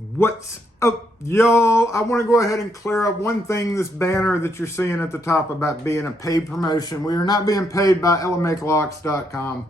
What's up, y'all? I want to go ahead and clear up one thing, this banner that you're seeing at the top about being a paid promotion. We are not being paid by EleMakeLocks.com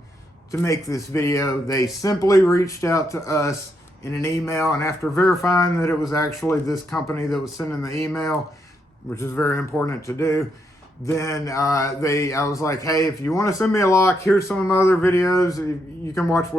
to make this video. They simply reached out to us in an email, and after verifying that it was actually this company that was sending the email, which is very important to do, then I was like, hey, if you want to send me a lock, here's some of my other videos. You can watch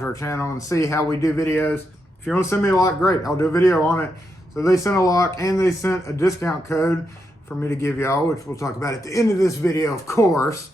our channel and see how we do videos. If you want to send me a lock, great, I'll do a video on it. So they sent a lock and they sent a discount code for me to give y'all, which we'll talk about at the end of this video, of course.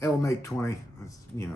EleMake 20,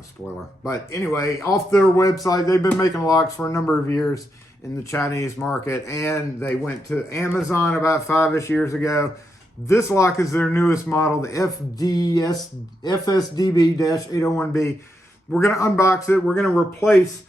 spoiler. But anyway, off their website, they've been making locks for a number of years in the Chinese market, and they went to Amazon about 5-ish years ago. This lock is their newest model, the FSDB-801B. We're going to unbox it. We're going to replace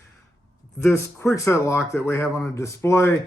this quick set lock that we have on a display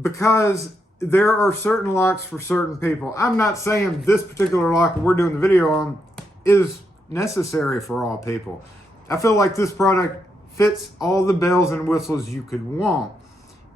because there are certain locks for certain people. I'm not saying this particular lock that we're doing the video on is necessary for all people. I feel like this product fits all the bells and whistles you could want,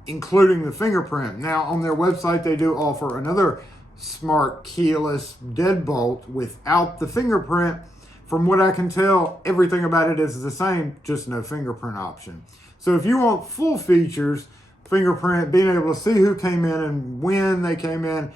including the fingerprint. Now, on their website, they do offer another smart keyless deadbolt without the fingerprint. From what I can tell, everything about it is the same, just no fingerprint option. So if you want full features, fingerprint, being able to see who came in and when they came in,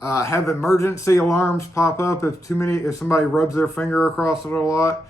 have emergency alarms pop up if somebody rubs their finger across it a lot,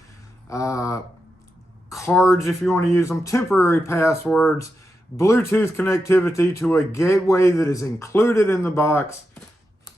cards if you want to use them, temporary passwords, Bluetooth connectivity to a gateway that is included in the box,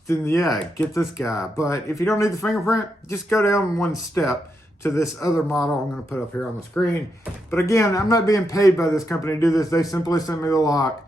then yeah, get this guy. But if you don't need the fingerprint, just go down one step to this other model I'm going to put up here on the screen. But again, I'm not being paid by this company to do this. They simply sent me the lock,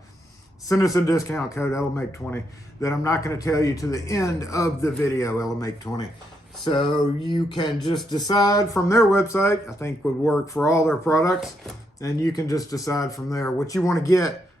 send us a discount code, EleMake20, that I'm not going to tell you to the end of the video, EleMake20. So you can just decide from their website, I think would work for all their products, and you can just decide from there what you want to get.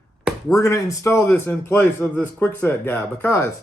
We're going to install this in place of this quickset guy because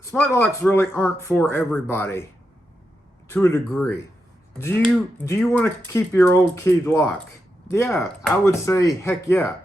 smart locks really aren't for everybody. To a degree. Do you want to keep your old keyed lock? Yeah, I would say heck yeah.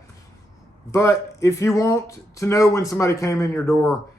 But if you want to know when somebody came in your door,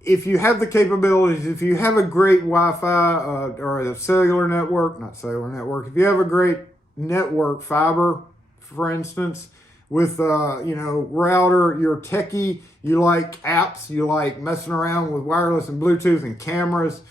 if you have the capabilities, if you have a great Wi-Fi or a cellular network, if you have a great network, fiber, for instance, with router, you're techie, you like apps, you like messing around with wireless and Bluetooth and cameras,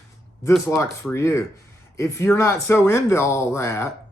this lock's for you. If you're not so into all that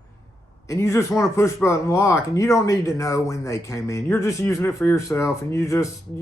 and you just want a push button lock and you don't need to know when they came in, you're just using it for yourself and you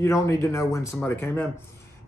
don't need to know when somebody came in,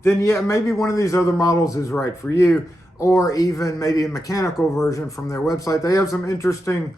then yeah, maybe one of these other models is right for you, or even maybe a mechanical version from their website. They have some interesting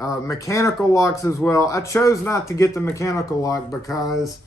mechanical locks as well. I chose not to get the mechanical lock because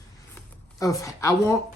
I want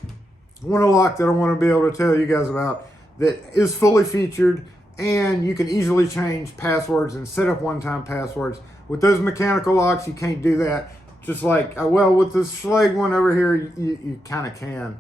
a lock that I want to be able to tell you guys about that is fully featured, and you can easily change passwords and set up one-time passwords. With those mechanical locks, you can't do that. Just like, with this Schlage one over here, you kind of can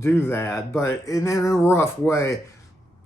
do that, but in a rough way.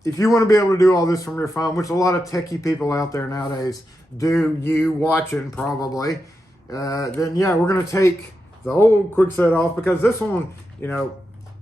If you want to be able to do all this from your phone, which a lot of techie people out there nowadays do, you watching probably, then yeah, we're going to take the old quickset off because this one,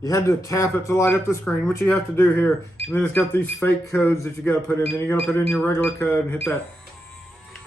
you had to tap it to light up the screen, which you have to do here. And then it's got these fake codes that you got to put in. Then you got to put in your regular code and hit that.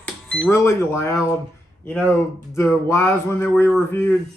It's really loud. The Wise one that we reviewed,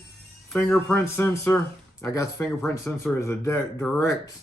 fingerprint sensor. I got the fingerprint sensor as a direct,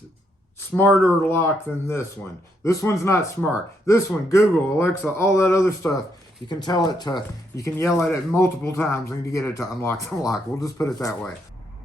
smarter lock than this one. This one's not smart. This one, Google, Alexa, all that other stuff, you can you can yell at it multiple times and you get it to unlock the lock. We'll just put it that way.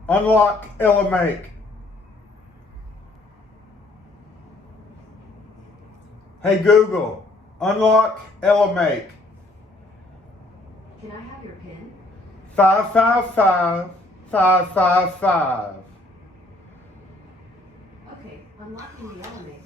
Unlock EleMake. Hey Google, unlock EleMake. Can I have your PIN? 555555. Okay, unlocking the EleMake.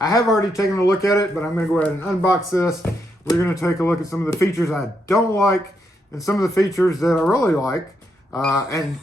I have already taken a look at it, but I'm going to go ahead and unbox this. We're going to take a look at some of the features I don't like and some of the features that I really like. And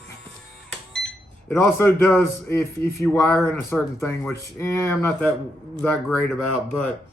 it also does if you wire in a certain thing, which I'm not that great about, but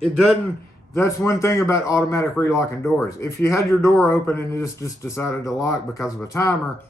it doesn't That's one thing about automatic relocking doors. If you had your door open and you just decided to lock because of a timer,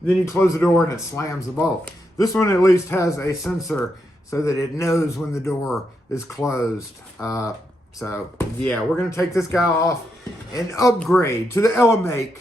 then you close the door and it slams the bolt. This one at least has a sensor so that it knows when the door is closed. So yeah, we're gonna take this guy off and upgrade to the EleMake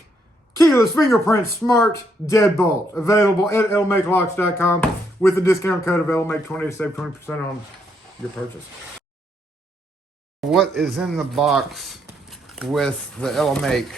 Keyless Fingerprint Smart Deadbolt. Available at elemakelocks.com with the discount code of EleMake20 to save 20% on your purchase. What is in the box with the EleMake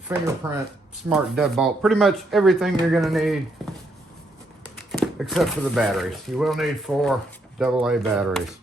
Fingerprint Smart Deadbolt? Pretty much everything you're gonna need except for the batteries. You will need 4 AA batteries.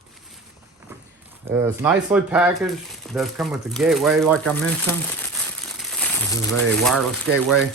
It's nicely packaged. It does come with the gateway like I mentioned. This is a wireless gateway.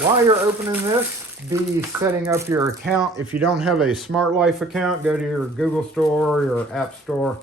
While you're opening this, be setting up your account. If you don't have a Smart Life account, go to your Google Store, your App Store,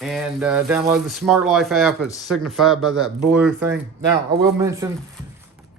and download the Smart Life app. It's signified by that blue thing. Now, I will mention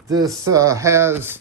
this has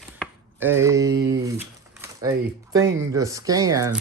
a thing to scan,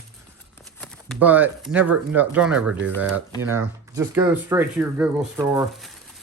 but don't ever do that. You know, just go straight to your Google Store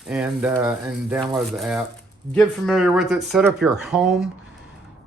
and download the app. Get familiar with it. Set up your home.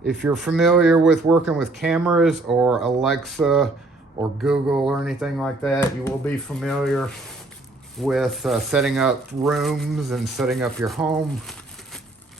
If you're familiar with working with cameras or Alexa or Google or anything like that, you will be familiar with setting up rooms and setting up your home.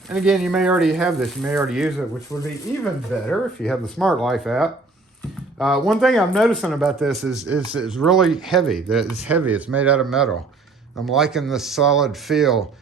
And again, you may already have this. You may already use it, which would be even better if you have the Smart Life app. One thing I'm noticing about this is it's really heavy. It's heavy. It's made out of metal. I'm liking the solid feel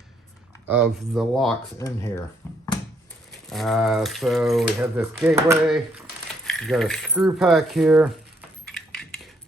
of the locks in here. So we have this gateway. We got a screw pack here.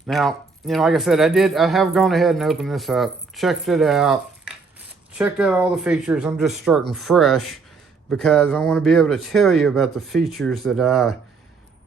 Now, you know, like I said, I have gone ahead and opened this up, checked it out, checked out all the features. I'm just starting fresh because I want to be able to tell you about the features that I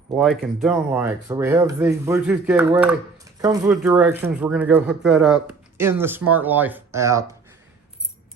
like and don't like. So we have the Bluetooth gateway, comes with directions. We're going to go hook that up in the Smart Life app.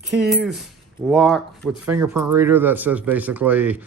Keys, lock with fingerprint reader that says basically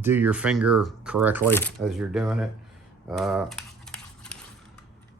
do your finger correctly as you're doing it.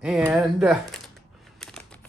And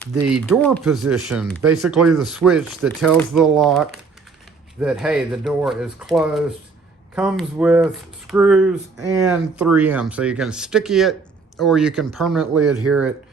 the door position, basically the switch that tells the lock that, hey, the door is closed, comes with screws and 3M. So you can sticky it or you can permanently adhere it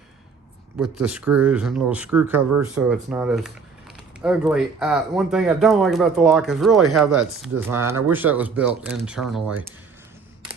with the screws and little screw covers so it's not as ugly. One thing I don't like about the lock is really how that's designed. I wish that was built internally.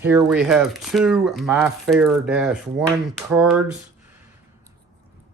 Here we have 2 MyFair-1 cards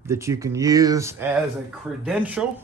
that you can use as a credential.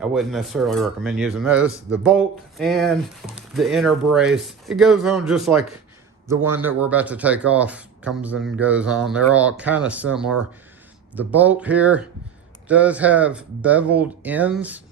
I wouldn't necessarily recommend using those. The bolt and the inner brace, it goes on just like the one that we're about to take off comes and goes on. They're all kind of similar. The bolt here does have beveled ends,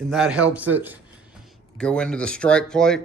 and that helps it go into the strike plate.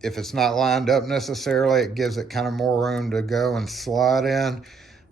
If it's not lined up necessarily, it gives it kind of more room to go and slide in.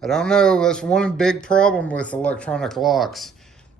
I don't know, that's one big problem with electronic locks,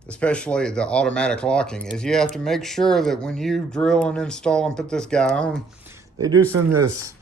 especially the automatic locking, is you have to make sure that when you drill and install and put this guy on, they do send this.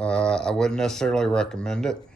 I wouldn't necessarily recommend it.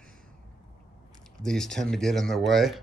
These tend to get in the way.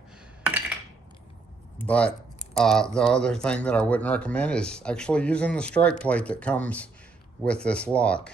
But the other thing that I wouldn't recommend is actually using the strike plate that comes with this lock.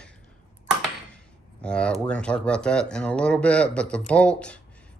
We're going to talk about that in a little bit, but the bolt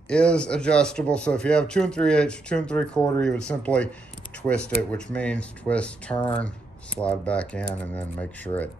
is adjustable. So if you have 2 3/8 or 2 3/4, you would simply twist it, which means twist, turn, slide back in, and then make sure it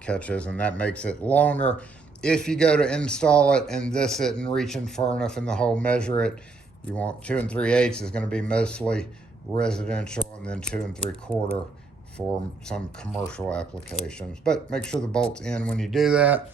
catches, and that makes it longer. If you go to install it and this it and reach in far enough in the hole, measure it, you want 2 3/8 is going to be mostly residential, and then 2 3/4 for some commercial applications. But make sure the bolt's in when you do that.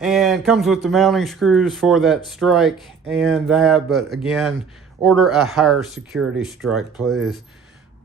And comes with the mounting screws for that strike and that, but again, order a higher security strike, please.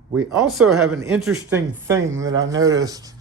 We also have an interesting thing that I noticed,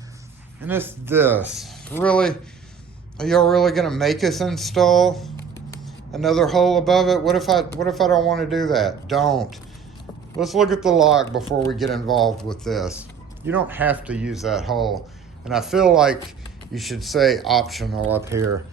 and it's this. Really, are y'all really gonna make us install another hole above it? What if I don't want to do that? Don't. Let's look at the lock before we get involved with this. You don't have to use that hole, and I feel like you should say optional up here.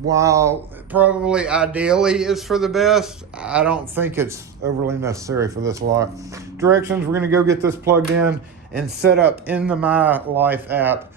while probably ideally is for the best, I don't think it's overly necessary for this lock. Directions, we're going to go get this plugged in and set up in the My Life app.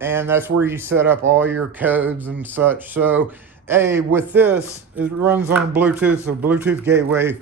And that's where you set up all your codes and such. So, with this, it runs on Bluetooth, a Bluetooth gateway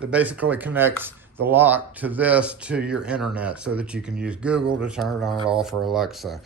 that basically connects the lock to this to your internet so that you can use Google to turn it on and off, or Alexa.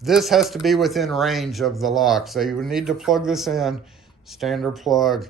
This has to be within range of the lock. So you would need to plug this in, standard plug,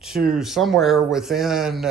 to somewhere within,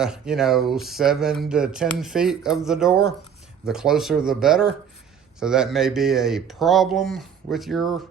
7 to 10 feet of the door. The closer, the better. So that may be a problem with your,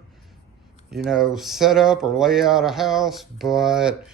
setup or layout of house, but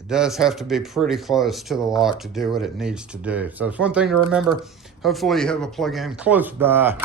it does have to be pretty close to the lock to do what it needs to do. So it's one thing to remember. Hopefully you have a plug-in close by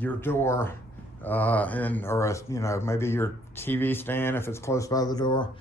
your door, maybe your TV stand if it's close by the door.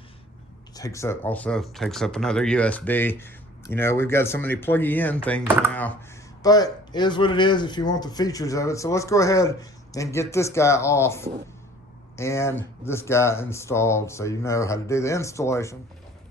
Takes up another USB. We've got so many plug-in things now, but it is what it is if you want the features of it. So let's go ahead and get this guy off and this guy installed so you know how to do the installation.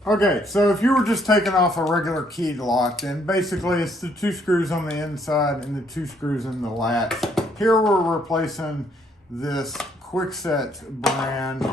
Okay, so if you were just taking off a regular keyed lock, then basically it's the 2 screws on the inside and the 2 screws in the latch. Here we're replacing this Kwikset brand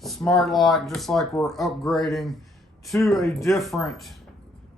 smart lock, just like we're upgrading to a different,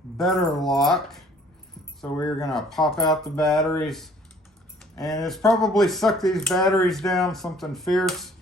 better lock. So we're gonna pop out the batteries, and it's probably sucked these batteries down something fierce.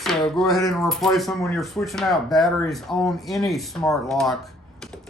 So go ahead and replace them. When you're switching out batteries on any smart lock,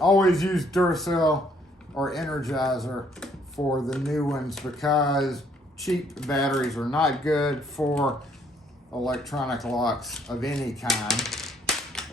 always use Duracell or Energizer for the new ones, because cheap batteries are not good for electronic locks of any kind,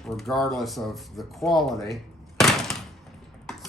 regardless of the quality.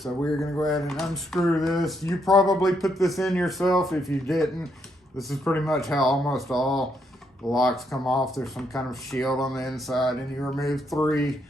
So we're going to go ahead and unscrew this. You probably put this in yourself if you didn't. This is pretty much how almost all the locks come off. There's some kind of shield on the inside, and you remove 3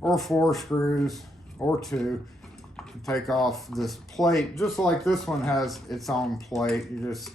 or 4 screws or 2 to take off this plate. Just like this one has its own plate. You just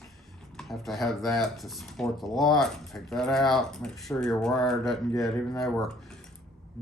have to have that to support the lock. Take that out. Make sure your wire doesn't get, even though we're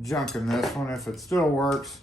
junking this one, if it still works,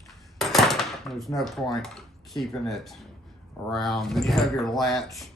there's no point keeping it around. Then you have your latch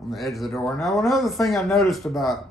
on the edge of the door. Now, another thing I noticed about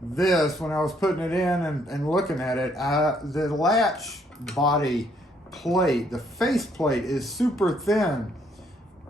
this when I was putting it in and looking at it, the latch body plate, the face plate, is super thin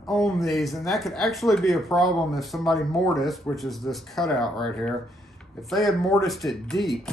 on these, and that could actually be a problem if somebody mortised, which is this cutout right here. If they had mortised it deep,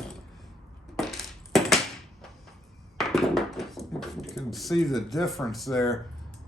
you can see the difference there.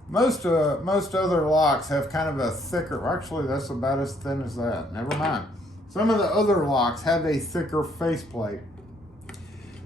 Most other locks have kind of a thicker, actually that's about as thin as that, never mind. Some of the other locks have a thicker faceplate.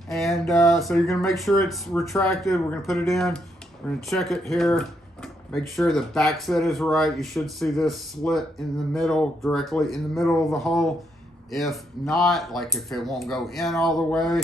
And so you're gonna make sure it's retracted. We're gonna put it in, we're gonna check it here. Make sure the back set is right. You should see this slit in the middle, directly in the middle of the hole. If not, like if it won't go in all the way,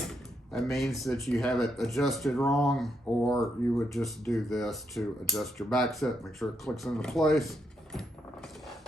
that means that you have it adjusted wrong, or you would just do this to adjust your back set, make sure it clicks into place.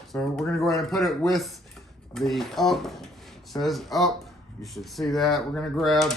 So we're gonna go ahead and put it with the up, it says up, you should see that. We're gonna grab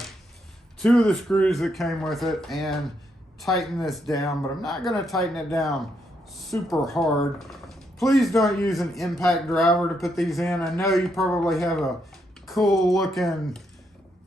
2 of the screws that came with it and tighten this down, but I'm not gonna tighten it down super hard. Please don't use an impact driver to put these in. I know you probably have a cool looking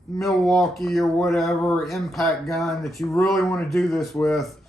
Milwaukee or whatever impact gun that you really want to do this with,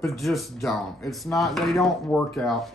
but just don't. They don't work out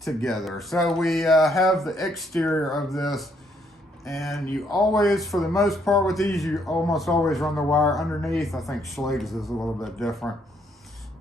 together. So we have the exterior of this, and you always, for the most part with these, you almost always run the wire underneath. I think Schlag's is a little bit different.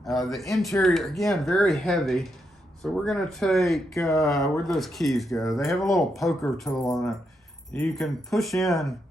The interior, again, very heavy. So we're gonna take, where'd those keys go? They have a little poker tool on it. You can push in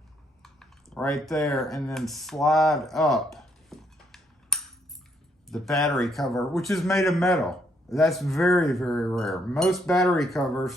right there and then slide up the battery cover, which is made of metal. That's very, very rare. Most battery covers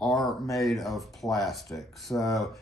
are made of plastic. So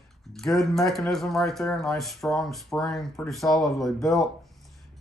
good mechanism right there, nice strong spring, pretty solidly built.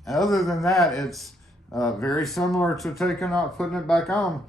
And other than that, it's very similar to putting it back on,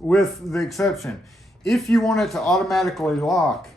with the exception, if you want it to automatically lock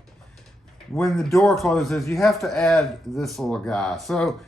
when the door closes, you have to add this little guy. So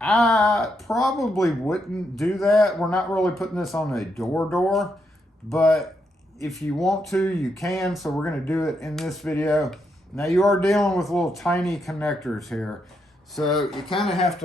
I probably wouldn't do that. We're not really putting this on a door, but if you want to, you can. So we're going to do it in this video. Now you are dealing with little tiny connectors here. So you kind of have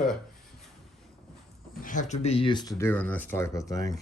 to be used to doing this type of thing.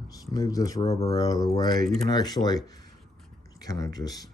Let's move this rubber out of the way. You can actually kind of just,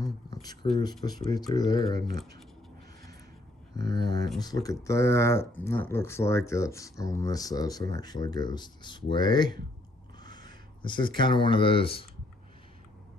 oh, that screw is supposed to be through there, isn't it? All right, let's look at that. That looks like that's on this side, so it actually goes this way. This is kind of one of those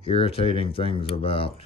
irritating things about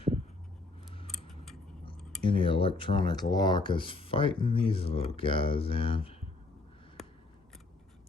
any electronic lock, is fighting these little guys in.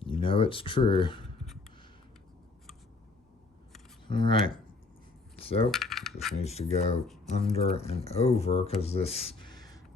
You know it's true. All right, so this needs to go under and over because this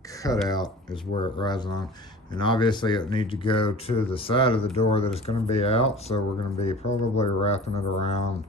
cutout is where it rides on, and obviously it needs to go to the side of the door that it's going to be out, so we're going to be probably wrapping it around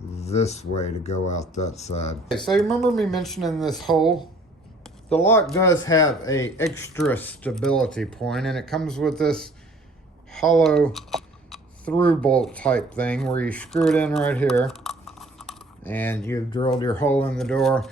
this way to go out that side. Okay, so you remember me mentioning this hole? The lock does have a extra stability point, and it comes with this hollow through bolt type thing where you screw it in right here, and you've drilled your hole in the door.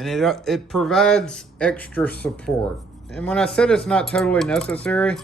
And it provides extra support. And when I said it's not totally necessary,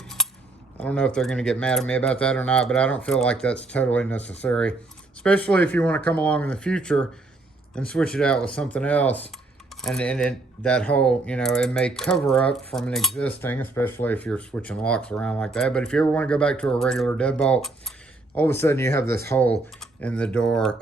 I don't know if they're going to get mad at me about that or not, but I don't feel like that's totally necessary. Especially if you want to come along in the future and switch it out with something else. And that hole, you know, it may cover up from an existing, especially if you're switching locks around like that. But if you ever want to go back to a regular deadbolt, all of a sudden you have this hole in the door.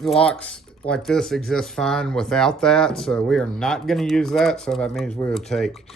Locks like this exists fine without that, so we are not going to use that. So that means we would take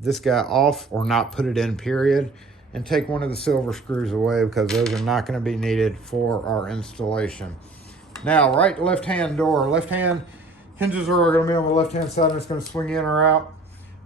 this guy off, or not put it in, period, and take one of the silver screws away because those are not going to be needed for our installation. Now, right left hand door, left hand hinges are going to be on the left hand side, and it's going to swing in or out.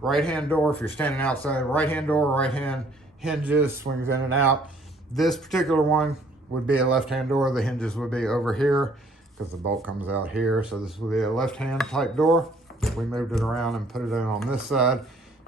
Right hand door, if you're standing outside, right hand door, right hand hinges, swings in and out. This particular one would be a left hand door. The hinges would be over here because the bolt comes out here. So this would be a left-hand type door. If we moved it around and put it in on this side,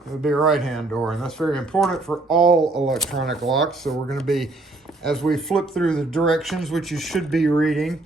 it would be a right-hand door. And that's very important for all electronic locks. So we're going to be, as we flip through the directions, which you should be reading,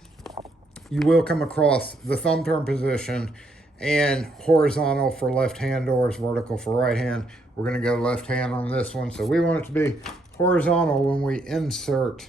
you will come across the thumb turn position and horizontal for left-hand doors, vertical for right-hand. We're going to go left-hand on this one. So we want it to be horizontal when we insert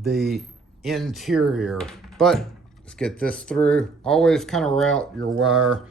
the interior. But let's get this through. Always kind of route your wire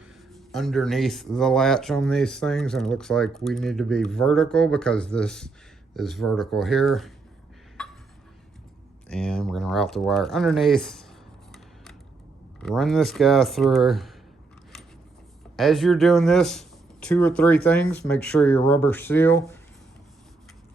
underneath the latch on these things, and it looks like we need to be vertical because this is vertical here. And we're going to route the wire underneath, run this guy through. As you're doing this, 2 or 3 things: make sure your rubber seal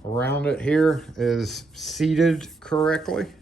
around it here is seated correctly.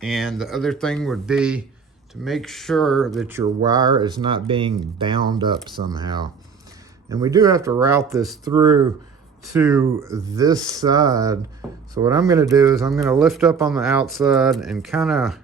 And the other thing would be to make sure that your wire is not being bound up somehow. And we do have to route this through to this side. So what I'm going to do is I'm going to lift up on the outside and kind of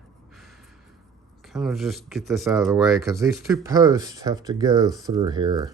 just get this out of the way, because these 2 posts have to go through here.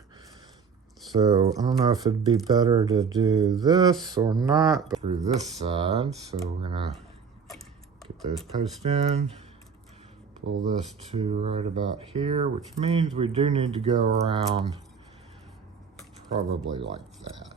So I don't know if it'd be better to do this or not, but through this side. So we're going to get those posts in, pull this to right about here, which means we do need to go around probably like that.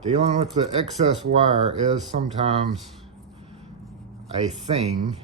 Dealing with the excess wire is sometimes a thing.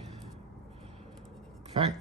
Okay,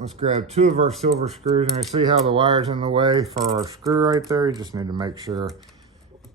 let's grab 2 of our silver screws, and you see how the wire's in the way for our screw right there. You just need to make sure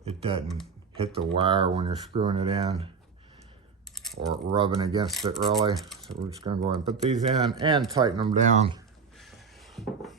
it doesn't hit the wire when you're screwing it in, or rubbing against it really. So we're just going to go ahead and put these in and tighten them down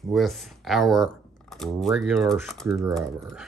with our regular screwdriver,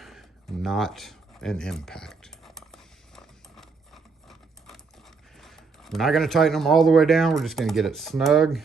not an impact. We're not going to tighten them all the way down. We're just going to get it snug,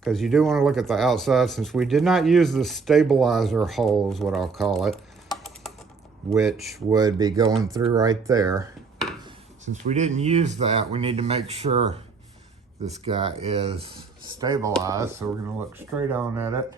because you do want to look at the outside. Since we did not use the stabilizer hole, is what I'll call it, which would be going through right there. Since we didn't use that, we need to make sure this guy is stabilized. So we're going to look straight on at it.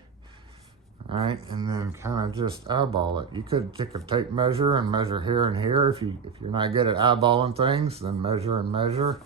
All right, and then kind of just eyeball it. You could take a tape measure and measure here and here. If you're not good at eyeballing things, then measure and measure.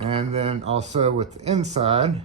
And then also with the inside,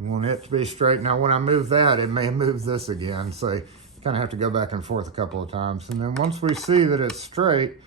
you want it to be straight. Now when I move that, it may move this again. So you kind of have to go back and forth a couple of times. And then once we see that it's straight,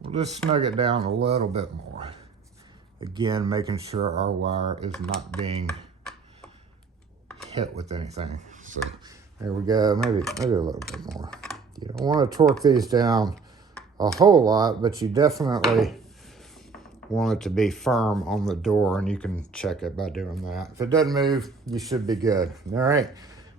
we'll just snug it down a little bit more. Again, making sure our wire is not being hit with anything. So there we go, maybe a little bit more. You don't want to torque these down a whole lot, but you definitely want it to be firm on the door, and you can check it by doing that. If it doesn't move, you should be good. All right,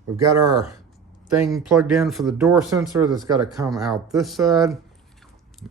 we've got our thing plugged in for the door sensor that's got to come out this side.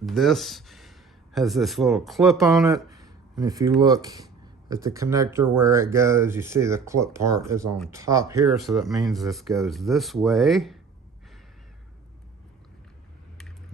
This has this little clip on it, and if you look at the connector where it goes, you see the clip part is on top here, so that means this goes this way.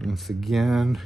Once again,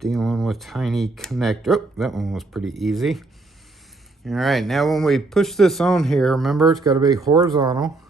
dealing with tiny connector. Oh, that one was pretty easy. All right, now when we push this on here, remember it's got to be horizontal,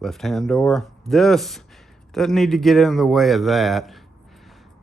left-hand door. This doesn't need to get in the way of that.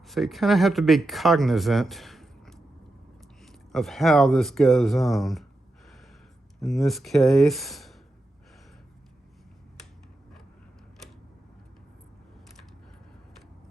So you kind of have to be cognizant of how this goes on. In this case,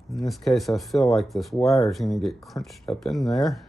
I feel like this wire is going to get crunched up in there.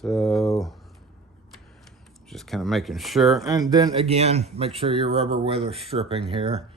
So just kind of making sure. And then again, make sure your rubber weather stripping here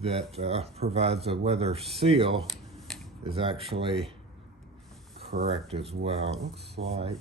that provides a weather seal is actually correct as well. Looks like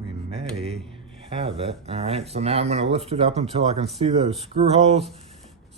we may have it. All right, so now I'm going to lift it up until I can see those screw holes.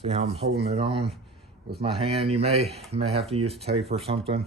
See how I'm holding it on with my hand. You may have to use tape or something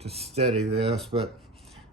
to steady this, but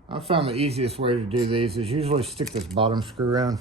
I found the easiest way to do these is usually stick this bottom screw in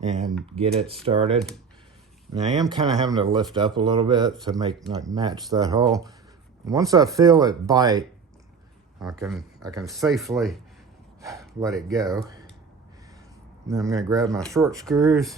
and get it started. And I am kind of having to lift up a little bit to match that hole. Once I feel it bite, I can safely let it go. And then I'm going to grab my short screws.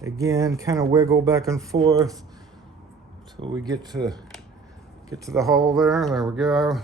Again, kind of wiggle back and forth until we get to the hole there. There we go.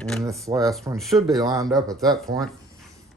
And this last one should be lined up at that point.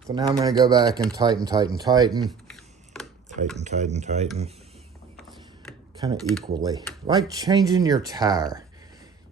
So now I'm going to go back and tighten. Tighten. Kind of equally. Like changing your tire.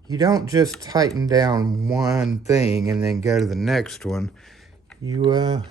You don't just tighten down one thing and then go to the next one. You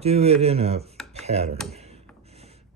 do it in a pattern.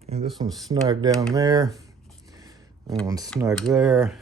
And this one's snug down there. That one's snug there.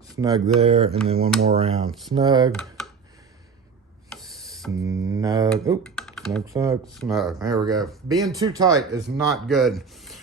Snug there. And then one more round. Snug. Snug. Oop. Snug. There we go. Being too tight is not good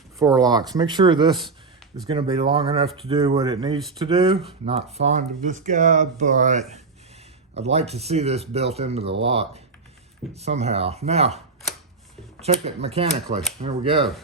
for locks. Make sure this is going to be long enough to do what it needs to do. Not fond of this guy, but I'd like to see this built into the lock somehow. Now, check it mechanically. There we go.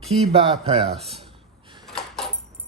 Key bypass.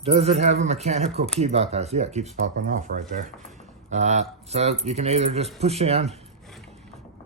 Does it have a mechanical key bypass? Yeah, it keeps popping off right there. So you can either just push in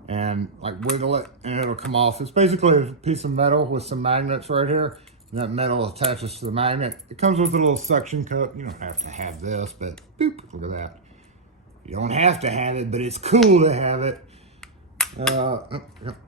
and like wiggle it and it'll come off. It's basically a piece of metal with some magnets right here. And that metal attaches to the magnet. It comes with a little suction cup. You don't have to have this, but boop, look at that. You don't have to have it, but it's cool to have it.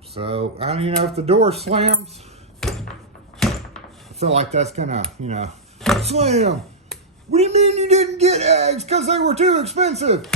So, you know, if the door slams, I feel like that's gonna, slam. What do you mean you didn't get eggs? Because they were too expensive.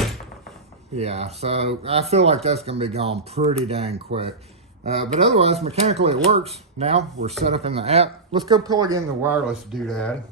Yeah, so I feel like that's going to be gone pretty dang quick. But otherwise, mechanically it works. Now we're set up in the app. Let's go plug in the wireless doodad.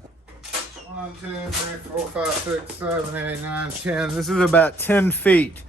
1, 2, 3, 4, 5, 6, 7, 8, 9, 10. This is about 10 feet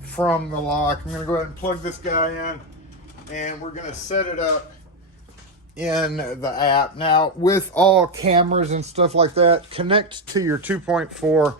from the lock. I'm going to go ahead and plug this guy in, and we're going to set it up in the app. Now, with all cameras and stuff like that, connect to your 2.4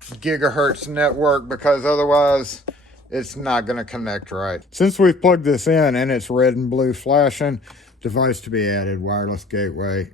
gigahertz network, because otherwise it's not going to connect right. Since we've plugged this in and it's red and blue flashing, device to be added, wireless gateway.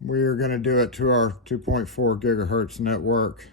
We're going to do it to our 2.4 gigahertz network.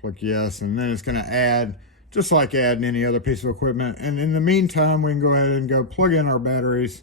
Click yes, and then it's going to add, just like adding any other piece of equipment. And in the meantime, we can go ahead and go plug in our batteries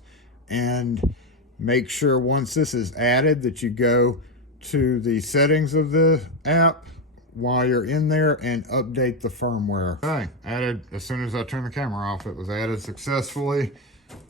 and make sure once this is added that you go to the settings of the app while you're in there and update the firmware. Okay, added as soon as I turn the camera off. It was added successfully.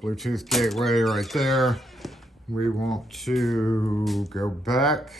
Bluetooth gateway right there. We want to go back,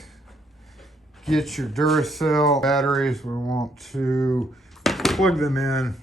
get your Duracell batteries. We want to plug them in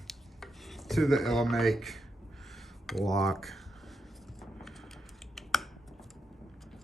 to the EleMake lock.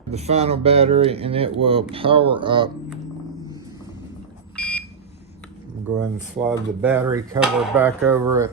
The final battery, and it will power up. Go ahead and slide the battery cover back over it.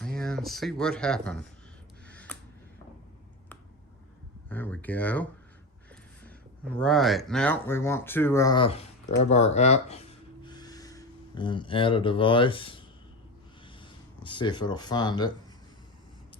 And see what happened. There we go. All right, now we want to grab our app and add a device. Let's see if it'll find it.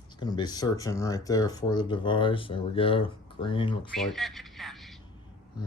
It's going to be searching right there for the device. There we go. Green looks like.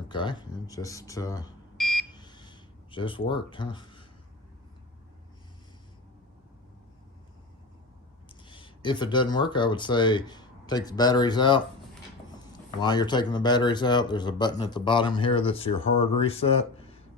Okay, it just worked, huh? If it doesn't work, I would say take the batteries out. While you're taking the batteries out, there's a button at the bottom here that's your hard reset.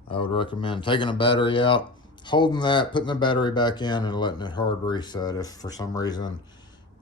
I would recommend taking a battery out, holding that, putting the battery back in, and letting it hard reset if for some reason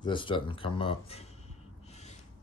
this doesn't come up.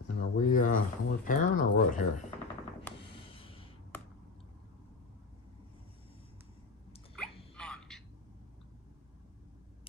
And are we pairing or what here?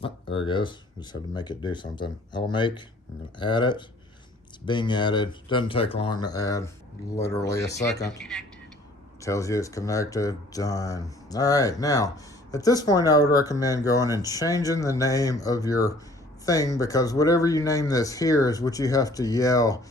Oh, there it goes. Just had to make it do something. EleMake, I'm gonna add it. It's being added. Doesn't take long to add. Literally a second. Tells you it's connected. Done. All right, now at this point I would recommend going and changing the name of your thing, because whatever you name this here is what you have to yell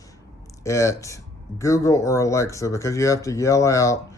at Google or Alexa, because you have to yell out,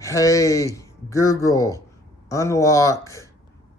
hey Google, unlock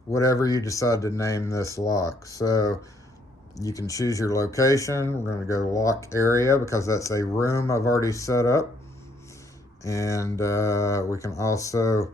whatever you decide to name this lock. So you can choose your location. We're going to go to lock area because that's a room I've already set up. And we can also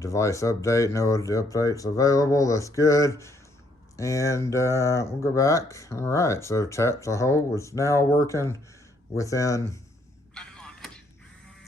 device update, no updates available. That's good. And we'll go back. All right, so tap to hold is now working within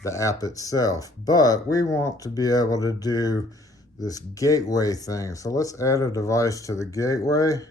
the app itself. But we want to be able to do this gateway thing. So let's add a device to the gateway.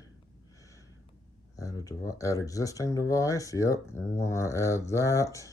Add existing device. Yep, we want to add that.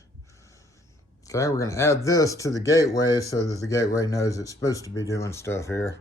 Okay, we're going to add this to the gateway so that the gateway knows it's supposed to be doing stuff here.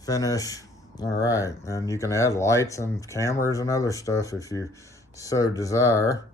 Finish. All right, and you can add lights and cameras and other stuff if you so desire.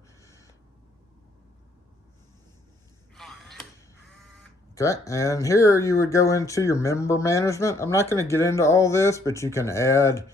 Okay, and here you would go into your member management. I'm not going to get into all this, but you can add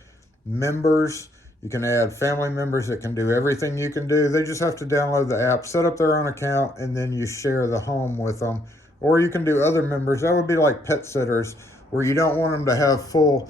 members. You can add family members that can do everything you can do. They just have to download the app, set up their own account, and then you share the home with them. Or you can do other members. That would be like pet sitters, where you don't want them to have full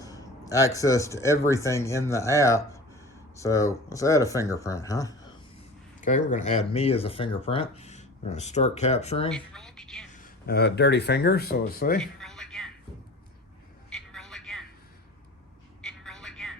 access to everything in the app. So let's add a fingerprint, huh? Okay, we're going to add me as a fingerprint. We're going to start capturing. Dirty fingers, so let's see. Enroll again. Enroll again. Enroll again.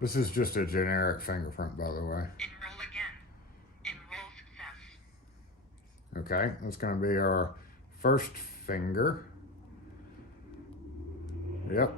This is just a generic fingerprint, by the way. Enroll again. Enroll success. Okay, that's going to be our first finger. Yep,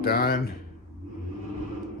done.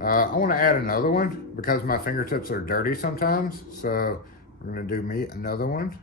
I want to add another one because my fingertips are dirty sometimes. So we're going to do me another one.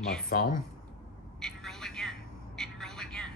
My thumb. Enroll again. Enroll again.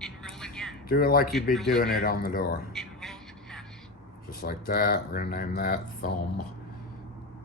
Enroll again. Do it like you'd be doing it on the door. Enroll success. Just like that. We're going to name that thumb.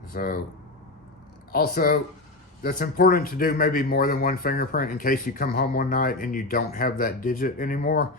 So also, that's important to do maybe more than one fingerprint in case you come home one night and you don't have that digit anymore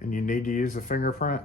and you need to use a fingerprint.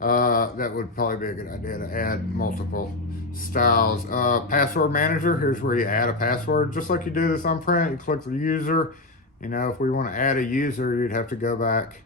That would probably be a good idea to add multiple styles. Password manager, here's where you add a password. Just like you do the thumbprint, you click the user. You know, if we want to add a user, you'd have to go back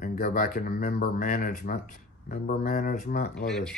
into member management. Member management, let us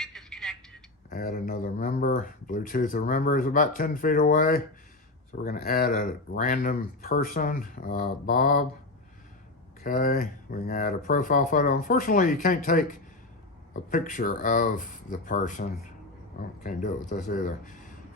add another member. Bluetooth, remember, is about 10 feet away. So we're going to add a random person, Bob. Okay, we can add a profile photo. Unfortunately, you can't take a picture of the person. Oh, can't do it with this either.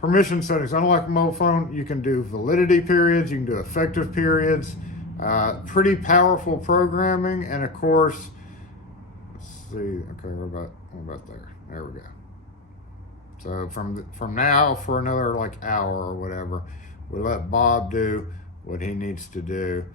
Permission settings, unlock mobile phone. You can do validity periods, you can do effective periods. Pretty powerful programming, and of course, let's see, okay, what about there? There we go. So from now for another like hour or whatever, we let Bob do what he needs to do,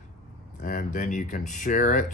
and then you can share it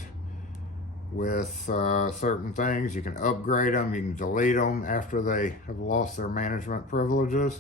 with certain things. You can upgrade them, you can delete them after they have lost their management privileges.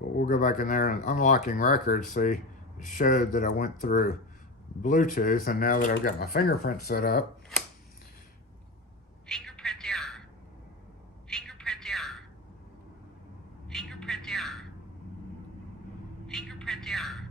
But we'll go back in there and unlocking records. See, it showed that I went through Bluetooth, and now that I've got my fingerprint set up. Fingerprint error. Fingerprint error. Fingerprint error. Fingerprint error.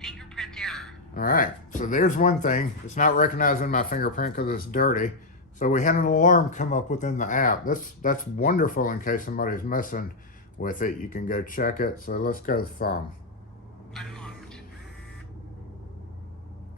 Fingerprint error. All right, so there's one thing. It's not recognizing my fingerprint because it's dirty. So we had an alarm come up within the app. That's wonderful in case somebody's messing with it. You can go check it. So let's go thumb. Unlocked.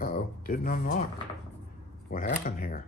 Uh-oh, didn't unlock. What happened here?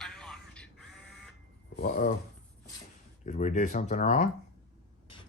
Unlocked. Uh-oh. Did we do something wrong?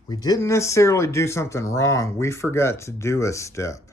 We didn't necessarily do something wrong. We forgot to do a step.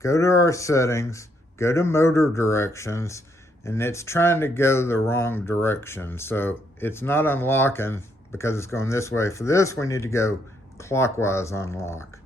Go to our settings, go to motor directions, and it's trying to go the wrong direction. So it's not unlocking because it's going this way. For this, we need to go clockwise unlock.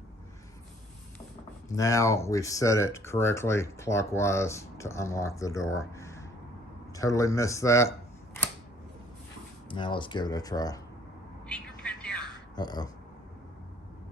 Now we've set it correctly clockwise to unlock the door. Totally missed that. Now let's give it a try. Fingerprint error. Uh-oh.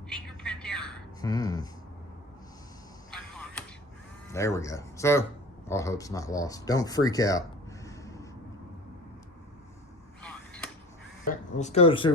Fingerprint error. Unlocked. There we go. So, all hope's not lost. Don't freak out. Locked. Okay, let's go to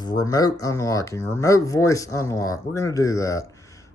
remote unlocking. Remote voice unlock. We're going to do that.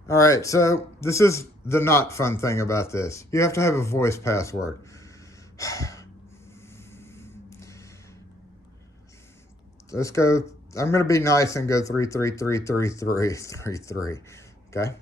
All right, so this is the not fun thing about this. You have to have a voice password. Let's go. I'm going to be nice and go 33333333. Okay?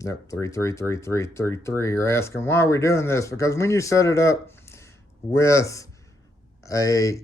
Yep, 333333. You're asking, why are we doing this? Because when you set it up with a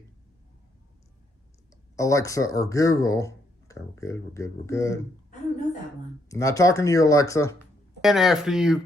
Alexa or Google, okay, we're good. I don't know that one. I'm not talking to you, Alexa. And after you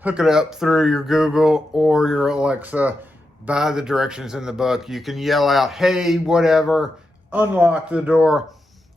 hook it up through your Google or your Alexa, by the directions in the book, you can yell out, hey, whatever, unlock the door,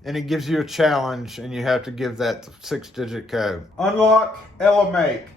and it gives you a challenge, and you have to give that 6-digit code. Unlock EleMake.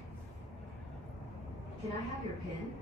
Can I have your PIN?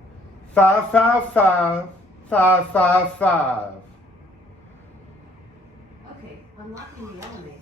555555. Okay, unlocking the EleMake.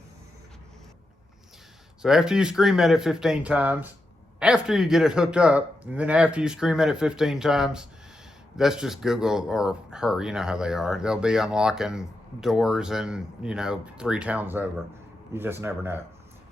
So after you scream at it 15 times, after you get it hooked up, and then after you scream at it 15 times, that's just Google or her, you know how they are. They'll be unlocking doors in, 3 towns over. You just never know.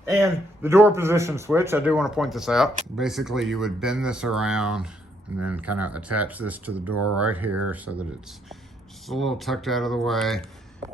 And the door position switch, I do want to point this out. Basically, you would bend this around and then kind of attach this to the door right here so that it's just a little tucked out of the way.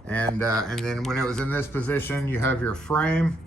And then when it was in this position, you have your frame.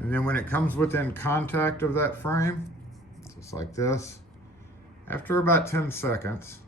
And then when it comes within contact of that frame, just like this, after about 10 seconds,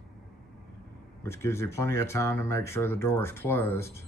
which gives you plenty of time to make sure the door is closed,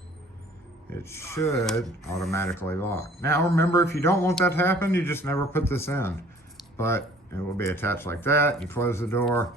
it should automatically lock. Now remember, if you don't want that to happen, you just never put this in. But it will be attached like that. You close the door.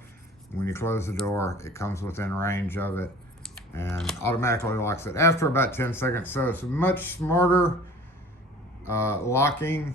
When you close the door, it comes within range of it and automatically locks it after about 10 seconds. So it's a much smarter locking.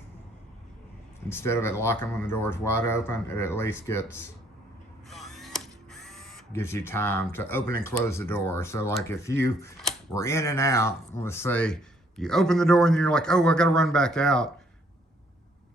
Instead of it locking when the door is wide open, it at least gives you time to open and close the door. So like if you were in and out, let's say you open the door and you're like, oh, I gotta run back out.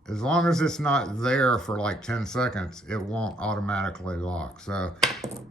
As long as it's not there for like 10 seconds, it won't automatically lock. So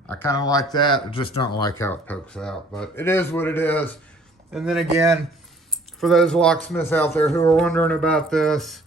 I kind of like that. I just don't like how it pokes out, but it is what it is. And then again, for those locksmiths out there who are wondering about this,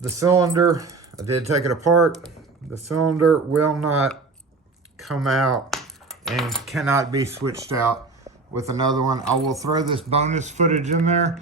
the cylinder, I did take it apart. The cylinder will not come out and cannot be switched out with another one. I will throw this bonus footage in there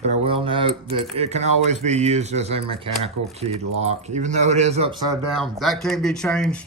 But I will note that it can always be used as a mechanical keyed lock. Even though it is upside down, that can be changed.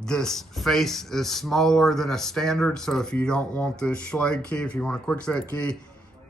This face is smaller than a standard, so if you don't want this Schlage key, if you want a quickset key,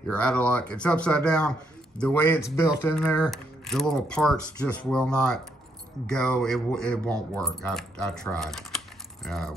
you're out of luck. It's upside down. The way it's built in there, the little parts just will not go. It won't work. I tried.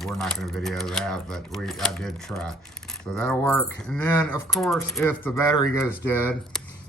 We're not going to video that, but I did try. So that'll work. And then, of course, if the battery goes dead,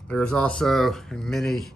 there's also a mini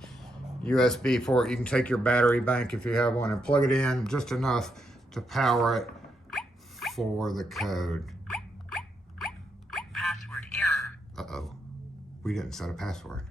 USB port. You can take your battery bank if you have one and plug it in just enough to power it for the code. Password error. Uh-oh. We didn't set a password.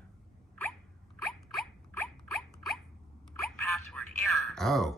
Password error. Oh,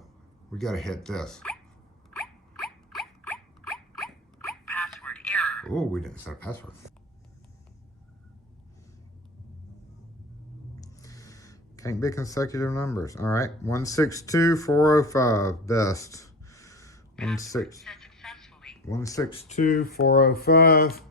we got to hit this. Password error. Oh, we didn't set a password. Can't be consecutive numbers. All right, 162405, best. Password set successfully. 162405.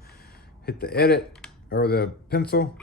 Hit the edit or the pencil.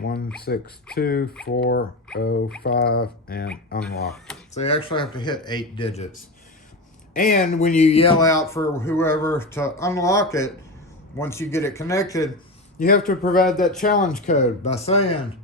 162405 and unlock. So you actually have to hit 8 digits. And when you yell out for whoever to unlock it, once you get it connected, you have to provide that challenge code by saying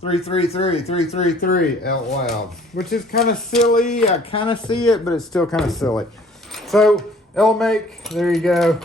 333 out loud, which is kind of silly. I kind of see it, but it's still kind of silly. So, EleMake, there you go.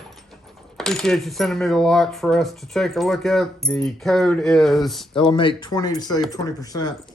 Appreciate you sending me the lock for us to take a look at. The code is EleMake 20 to save 20%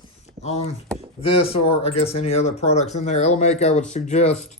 on this, or I guess any other products in there. EleMake, I would suggest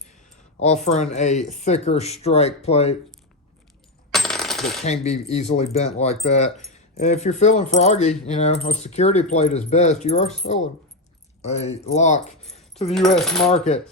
offering a thicker strike plate that can't be easily bent like that. And if you're feeling froggy, you know, a security plate is best. You are selling a lock to the U.S. market.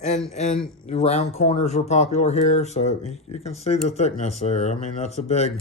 And round corners are popular here, so you can see the thickness there. I mean, that's a big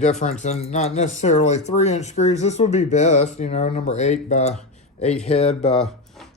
difference, and not necessarily 3-inch screws. This would be best, you know, number 8 by 8 head by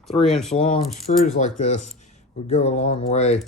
3-inch long screws like this would go a long way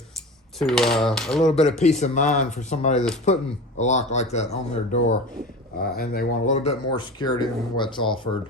to a little bit of peace of mind for somebody that's putting a lock like that on their door, and they want a little bit more security than what's offered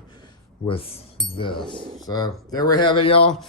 with this. So there we have it, y'all.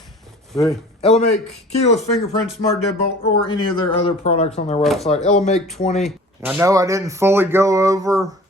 The EleMake keyless fingerprint smart deadbolt, or any of their other products on their website. EleMake 20. I know I didn't fully go over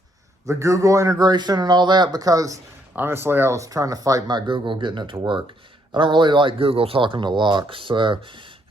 the Google integration and all that because honestly I was trying to fight my Google getting it to work. I don't really like Google talking to locks, so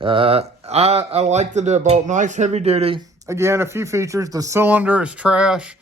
I like the deadbolt. Nice heavy duty. Again, a few features. The cylinder is trash.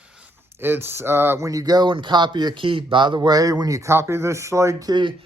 It's when you go and copy a key. By the way, when you copy this Schlage key,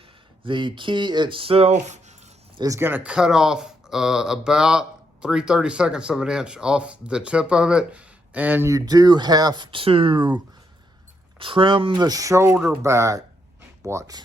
the key itself is going to cut off about 3/32 of an inch off the tip of it. And you do have to trim the shoulder back. Watch.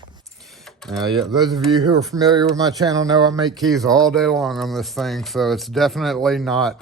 Yeah, those of you who are familiar with my channel know I make keys all day long on this thing. So it's definitely not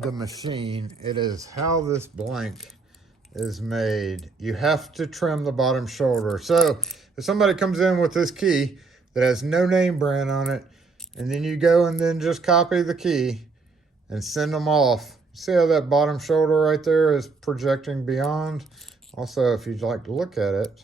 the machine. It is how this blank is made. You have to trim the bottom shoulder. So if somebody comes in with this key that has no name brand on it, and then you go and then just copy the key and send them off, see how that bottom shoulder right there is projecting beyond? Also, if you'd like to look at it,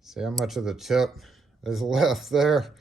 see how much of the tip is left there?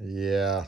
Yeah,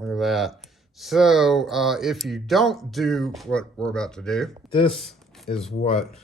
look at that. So if you don't do what we're about to do, this is what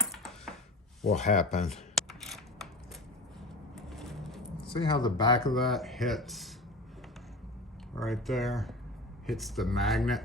will happen. See how the back of that hits right there? Hits the magnet.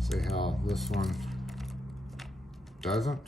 See how this one doesn't?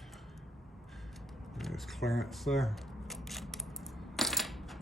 There's clearance there.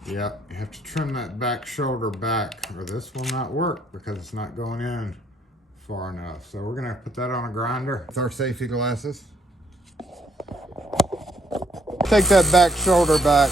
Yep, you have to trim that back shoulder back, or this will not work because it's not going in far enough. So we're gonna put that on a grinder with our safety glasses. Take that back shoulder back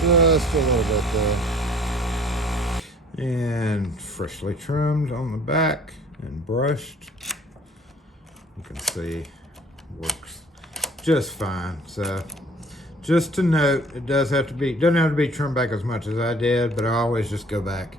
just a little bit there. And freshly trimmed on the back and brushed. You can see works just fine. So Just to note, it doesn't have to be trimmed back as much as I did, but I always just go back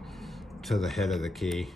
to the head of the key.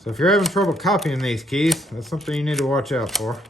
So if you're having trouble copying these keys, that's something you need to watch out for.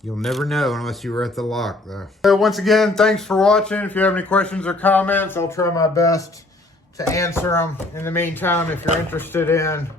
You'll never know unless you were at the lock, though. So once again, thanks for watching. If you have any questions or comments, I'll try my best to answer them. In the meantime, if you're interested in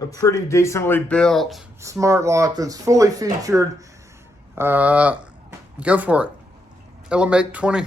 a pretty decently built smart lock that's fully featured, go for it. EleMake 20.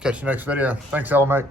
Catch you next video. Thanks, EleMake.